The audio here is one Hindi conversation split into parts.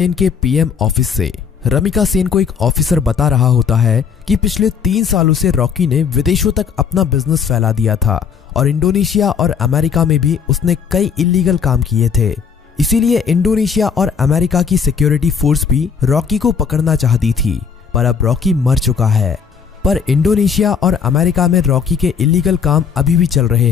सेन के पीएम ऑफिस से रमिका सेन को एक ऑफिसर बता रहा होता है कि पिछले 3 सालों से रॉकी ने विदेशों तक अपना बिजनेस फैला दिया था और इंडोनेशिया और अमेरिका में भी उसने कई इलीगल काम किए थे। इसीलिए इंडोनेशिया और अमेरिका की सिक्योरिटी फोर्स भी रॉकी को पकड़ना चाहती थी, पर अब रॉकी मर चुका है। पर इंडोनेशिया और अमेरिका में रॉकी के इलीगल काम अभी भी चल रहे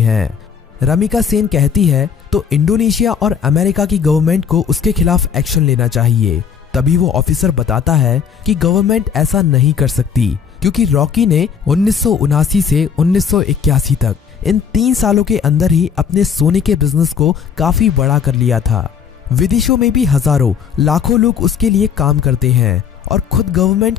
हैं। रमिका सेन कहती है तो इंडोनेशिया और अमेरिका की गवर्नमेंट को उसके खिलाफ एक्शन लेना चाहिए। तभी वो ऑफिसर बताता है कि गवर्नमेंट ऐसा नहीं कर सकती, क्योंकि रॉकी ने 1979 से 1981 तक इन 3 सालों के अंदर ही अपने सोने के बिजनेस को काफी बड़ा कर लिया था। विदेशों में भी हजारों लाखों लोग उसके लिए काम करते हैं और खुद गवर्नमेंट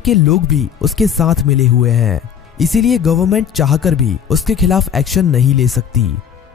के लोग भी उसके साथ मिले हुए हैं। इसीलिए गवर्नमेंट चाहकर भी उसके खिलाफ एक्शन नहीं ले सकती।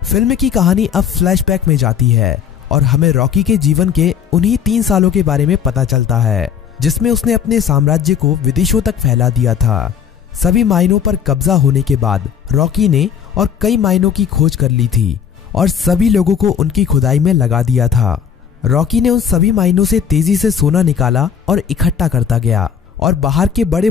फिल्म की कहानी अब फ्लैशबैक में जाती है और हमें रॉकी के जीवन के उन्हीं 3 सालों के बारे में पता चलता है, जिसमें उसने अपने साम्राज्य को विदेशों तक फैला दिया था। सभी माइनों पर कब्जा होने के बाद रॉकी ने और कई माइनों की खोज कर ली थी और सभी लोगों को उनकी खुदाई में लगा दिया था। रॉकी ने उन सभी माइनों से तेजी से सोना निकाला और इकट्ठा करता गया और बाहर के बड़े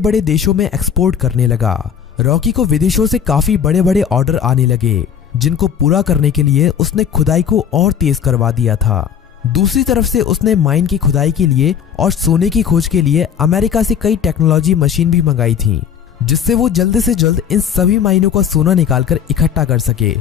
बड़े देशों में एक्सपोर्ट करने लगा। रॉकी को विदेशों से काफी बड़े बड़े ऑर्डर आने लगे, जिनको पूरा करने के लिए उसने खुदाई को और तेज करवा दिया था। दूसरी तरफ से उसने माइन की खुदाई के लिए और सोने की खोज के लिए अमेरिका से कई टेक्नोलॉजी मशीन भी मंगाई थी, जिससे वो जल्द से जल्द इन सभी माइनों का सोना निकालकर इकट्ठा कर सके।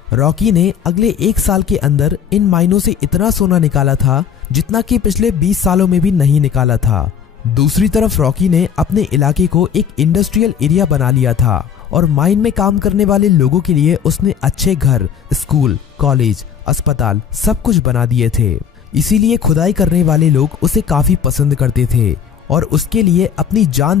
रॉकी ने अगले 1 साल के अंदर इन माइनों से इतना सोना निकाला था जितना कि पिछले 20 सालों में भी नहीं निकाला था। दूसरी तरफ रॉकी ने अपने इलाके को एक इंडस्ट्रियल एरिया बना लिया था और माइन में काम करने वाले लोगों के लिए उसने अच्छे घर, स्कूल, कॉलेज, अस्पताल सब कुछ बना दिए थे। इसीलिए खुदाई करने वाले लोग उसे काफी पसंद करते थे और उसके लिए अपनी जान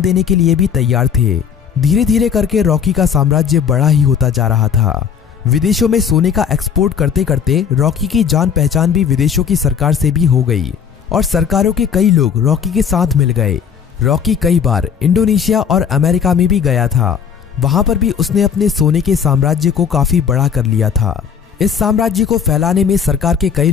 देने के लिए भी तैयार थे। धीरे धीरे करके रॉकी का साम्राज्य बड़ा ही होता जा रहा था। विदेशों में सोने का एक्सपोर्ट करते करते रॉकी की जान पहचान भी विदेशों की सरकार से भी हो गई और सरकारों के कई लोग रॉकी के साथ मिल गए। रॉकी कई बार इंडोनेशिया और अमेरिका में भी गया था। वहां पर भी उसने अपने सोने के साम्राज्य को काफी बड़ा कर लिया था। इस साम्राज्य को फैलाने में सरकार के कई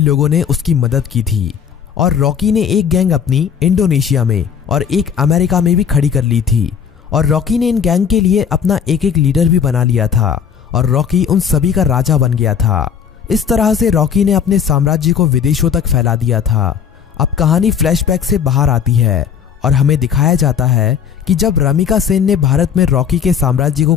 लोगों ने उसकी मदद की थी और रॉकी ने एक गैंग अपनी इंडोनेशिया में और एक अमेरिका में भी खड़ी कर ली थी और रॉकी ने इन गैंग के लिए अपना एक एक लीडर भी बना लिया था और रॉकी उन सभी का राजा बन गया था। इस तरह से रॉकी ने अपने साम्राज्य को विदेशों तक फैला दिया था। अब कहानी फ्लैशबैक से बाहर आती है और हमें दिखाया जाता है कि जब रमिका सेन ने भारत में रॉकी के साम्राज्य को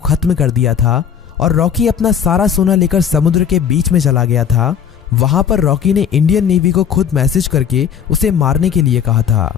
खत्म कर दिया था और रॉकी अपना सारा सोना लेकर समुद्र के बीच में चला गया था, वहां पर रॉकी ने इंडियन नेवी को खुद मैसेज करके उसे मारने के लिए कहा था।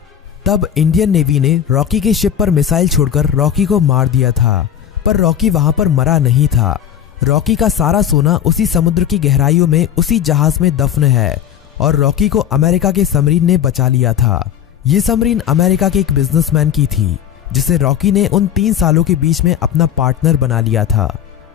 तब इंडियन नेवी ने रॉकी के शिप पर मिसाइल छोड़कर रॉकी को मार दिया था, पर रॉकी वहां पर मरा नहीं था। रॉकी का सारा सोना उसी समुद्र की गहराइयों में उसी जहाज में दफन है और रॉकी को अमेरिका के सबमरीन ने बचा लिया था। ये सबमरीन अमेरिका के एक बिजनेसमैन की थी, जिसे रॉकी ने उन 3 सालों के बीच में अपना पार्टनर बना लिया था।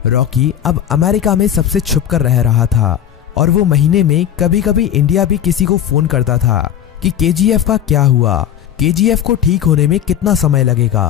रॉकी अब अमेरिका में सबसे छुपकर रह रहा था और वो महीने में कभी कभी इंडिया भी किसी को फोन करता था कि केजीएफ का क्या हुआ, केजीएफ को ठीक होने में कितना समय लगेगा।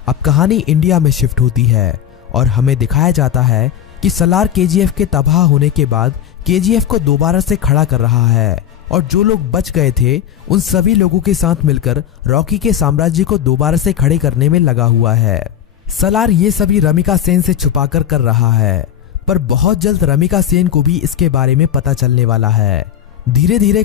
अब कहानी इंडिया में शिफ्ट होती है और हमें दिखाया जाता है कि सलार केजीएफ के तबाह होने के बाद केजीएफ को दोबारा से खड़ा कर रहा है और जो लोग बच गए थे उन सभी लोगों के साथ मिलकर रॉकी के साम्राज्य को दोबारा से खड़े करने में लगा हुआ है। सलार ये सभी रमिका सेन से छुपाकर कर रहा है, पर बहुत जल्द रमिका सेन को भी इसके बारे में पता चलने वाला है। धीरे धीरे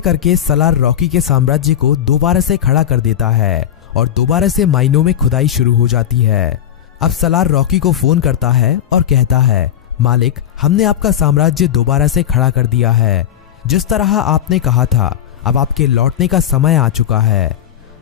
करके सलार रॉकी के साम्राज्य को दोबारा से खड़ा कर देता है और दोबारा से माइनों में खुदाई शुरू हो जाती है। अब सलार रॉकी को फोन करता है और कहता है, मालिक, हमने आपका साम्राज्य दोबारा से खड़ा कर दिया है। जिस तरह आपने कहा था, अब आपके लौटने का समय आ चुका है।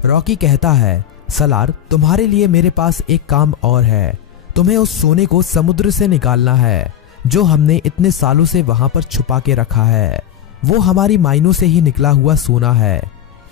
रॉकी कहता है, सलार, तुम्हारे लिए मेरे पास एक काम और है। तुम्हें उस सोने को समुद्र से निकालना है जो हमने इतने सालों से वहां पर छुपा के रखा है। वो हमारी माइनों से ही निकला हुआ सोना है।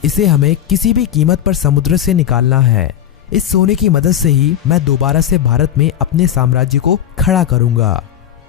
इसे हमें किसी भी कीमत पर समुद्र से निकालना है। इस सोने की मदद से ही मैं दोबारा से भारत में अपने साम्राज्य को खड़ा करूंगा।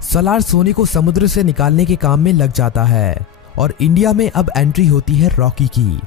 सलार सोने को समुद्र से निकालने के काम में लग जाता है और इंडिया में अब एंट्री होती है रॉकी की।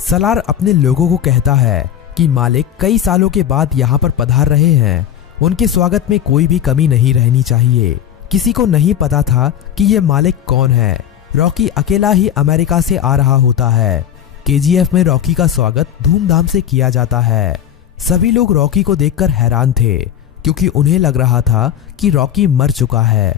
सलार अपने लोगों को कहता है कि मालिक कई सालों के बाद यहाँ पर पधार रहे हैं, उनके स्वागत में कोई भी कमी नहीं रहनी चाहिए। किसी को नहीं पता था कि ये मालिक कौन है। रॉकी अकेला ही अमेरिका से आ रहा होता है। केजीएफ में रॉकी का स्वागत धूमधाम से किया जाता है। सभी लोग रॉकी को देखकर हैरान थे क्योंकि उन्हें लग रहा था कि रॉकी मर चुका है,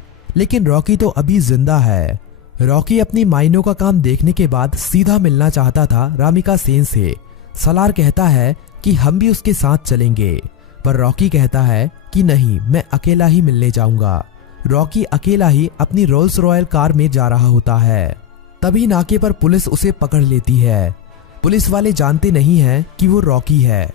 लेकिन रॉकी तो अभी जिंदा है। रॉकी अपनी माइनों का काम देखने के बाद सीधा मिलना चाहता था रामिका सेन से। सलार कहता है कि हम भी उसके साथ चलेंगे, पर रॉकी कहता है कि नहीं, मैं अकेला ही मिलने जाऊंगा। रॉकी अकेला ही अपनी रोल्स रॉयल कार में जा रहा होता है। तभी नाके पर पुलिस उसे पकड़ लेती है। पुलिस वाले जानते नहीं हैं कि वो रॉकी है।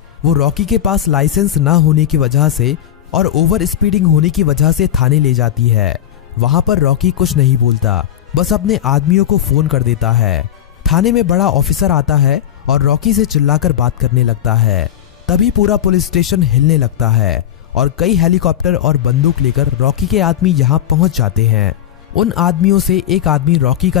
वो रॉकी के पास लाइसेंस ना होने की वजह से और ओवर स्पीडिंग होने की वजह से थाने ले जाती है। वहां पर रॉकी कुछ नहीं बोलता, बस अपने आदमियों को फोन कर देता है। थाने में बड़ा ऑफिसर आता है और रॉकी से चिल्लाकर बात करने लगता है। तभी पूरा पुलिस स्टेशन हिलने लगता है और कई हेलीकॉप्टर और बंदूक लेकर रॉकी के आदमी यहाँ पहुंच जाते हैं। उन आदमियों से एक आदमी रॉकी का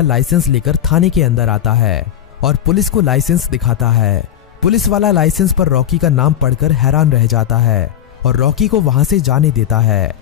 लाइसेंस लेकर थाने के अंदर आता है और पुलिस को लाइसेंस दिखाता है। पुलिस वाला लाइसेंस पर रॉकी का नाम पढ़कर हैरान रह जाता है और रॉकी को वहां से जाने देता है।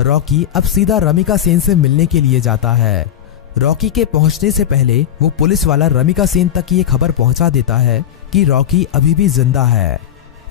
रॉकी अब सीधा रमिका सेन से मिलने के लिए जाता है। रॉकी के पहुंचने से पहले वो पुलिस वाला रमिका सेन तक ये खबर पहुंचा देता है कि रॉकी अभी भी जिंदा है।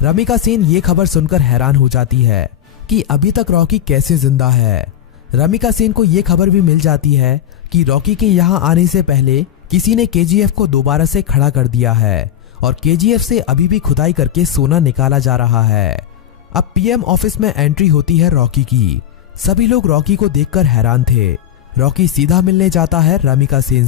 रमिका सेन ये खबर सुनकर हैरान हो जाती है कि अभी तक रॉकी कैसे जिंदा है। रमिका सेन को ये खबर भी मिल जाती है कि रॉकी के यहाँ आने से पहले किसी ने केजीएफ को दोबारा से खड़ा कर दिया है और केजीएफ से अभी भी खुदाई करके सोना निकाला जा रहा है। अब पीएम ऑफिस में एंट्री होती है रॉकी की। सभी लोग रॉकी को देखकर हैरान थे। रॉकी सीधा मिलने जाता है रमिका सेन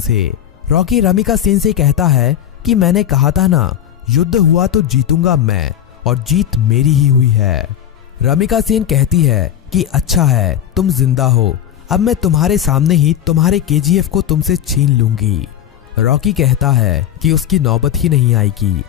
से। रॉकी रमिका सेन से कहता है कि मैंने कहा था ना, युद्ध हुआ तो जीतूंगा मैं, और जीत मेरी ही हुई है। रमिका सेन कहती है कि अच्छा है, तुम जिंदा हो, अब मैं तुम्हारे सामने ही तुम्हारे केजीएफ को तुमसे छीन लूंगी। रॉकी कहता है कि उसकी नौबत ही नहीं आएगी।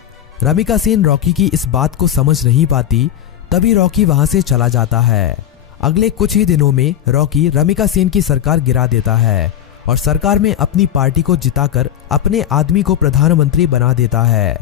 रमिका सेन रॉकी की इस बात को समझ नहीं पाती। तभी रॉकी वहां से चला जाता है। अगले कुछ ही दिनों में रॉकी रमिका सेन की सरकार गिरा देता है और सरकार में अपनी पार्टी को जिताकर अपने आदमी को प्रधानमंत्री बना देता है।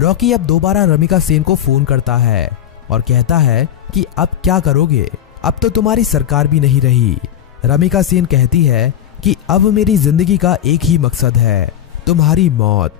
रॉकी अब दोबारा रमिका सेन को फोन करता है और कहता है कि अब क्या करोगे, अब तो तुम्हारी सरकार भी नहीं रही। रमिका सेन कहती है कि अब मेरी जिंदगी का एक ही मकसद है, तुम्हारी मौत।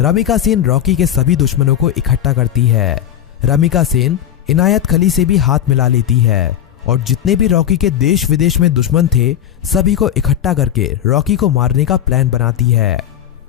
रमिका सेन रॉकी के सभी दुश्मनों को इकट्ठा करती है। रमिका सेन इनायत खली से भी हाथ मिला लेती है और जितने भी रॉकी के देश विदेश में दुश्मन थे सभी को इकट्ठा करके रॉकी को मारने का प्लान बनाती है।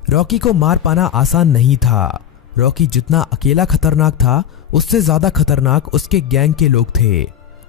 रॉकी को मार पाना आसान नहीं था। रॉकी जितना अकेला खतरनाक था उससे ज्यादा खतरनाक उसके गैंग के लोग थे।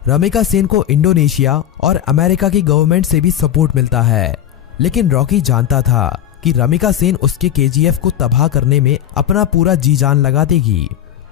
रमिका सेन को इंडोनेशिया और अमेरिका की गवर्नमेंट से भी सपोर्ट मिलता है, लेकिन रॉकी जानता था कि रमिका सेन उसके केजीएफ को तबाह करने में अपना पूरा जी जान लगा देगी।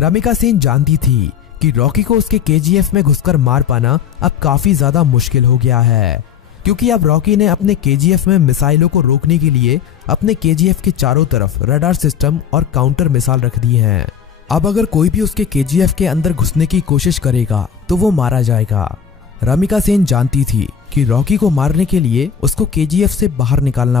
रमिका सेन जानती थी कि रॉकी को उसके केजीएफ में घुसकर मार पाना अब काफी ज्यादा मुश्किल हो गया है, क्योंकि अब रॉकी ने अपने केजीएफ में मिसाइलों को रोकने के लिए अपने केजीएफ के चारों तरफ रडार सिस्टम और काउंटर मिसाइल रख दी हैं। अब अगर कोई भी उसके केजीएफ के अंदर घुसने की कोशिश करेगा तो वो मारा जाएगा। रमिका सेन जानती थी कि रॉकी को मारने के लिए उसको केजीएफ से बाहर निकालना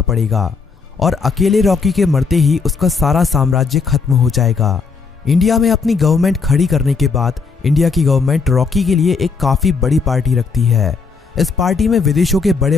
पड़ेगा और अकेले रॉकी के मरते ही उसका सारा साम्राज्य खत्म हो जाएगा। इंडिया में अपनी गवर्नमेंट खड़ी करने के बाद इंडिया की गवर्नमेंट रॉकी के लिए एक काफी बड़ी पार्टी रखती है। इस पार्टी में विदेशों के बड़े